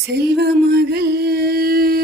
செல்வமகள்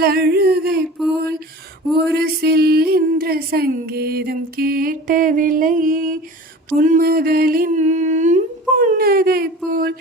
அழுகை போல் ஒரு செல்கின்ற சங்கீதம் கேட்டதில்லை. பொன்மகளின் புன்னகை போல்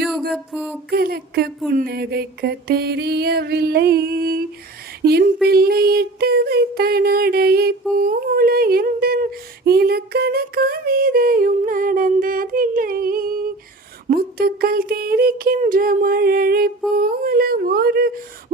யுக பூக்களுக்கு புன்னகைக்க தெரியவில்லை. என் பிள்ளை இட்டு வைத்த நடையை போல எந்த இலக்கண கவிதையும் நடந்ததில்லை. முத்துக்கள் தேரிக்கின்ற மழை போல ஒரு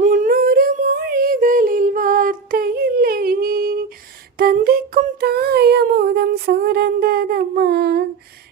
300 மொழிகளில் வார்த்தை இல்லை. தந்தைக்கும் தாயமுதம் சுரந்ததம்மா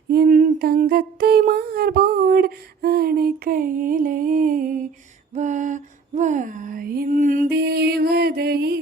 என் தங்கத்தை மார்போடு அணைக்கையிலே. வா வா என் தேவதையே,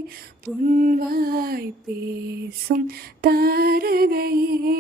பொன்வாய் பேசும் தாரகையே,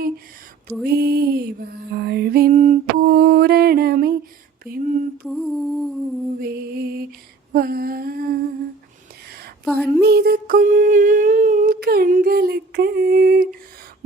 பொய் வாழ்வின் பூரணமே பெண் பூவே வா. வான்மீதுக்கும் கண்களுக்கு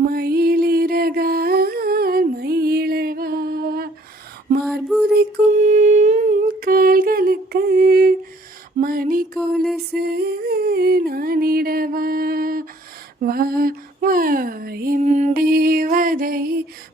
மயிலிறகால் மயிலவா, மார்புதைக்கும் கால்களுக்கு மணி கொலுசு நானிடவா. வா வா என் தேவதை,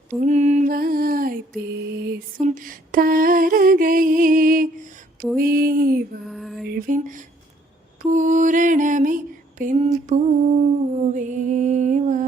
பொன்வாய் பேசும் தாரகையே, பொய் வாழ்வின் பூரணமே பெண் பூவே வா.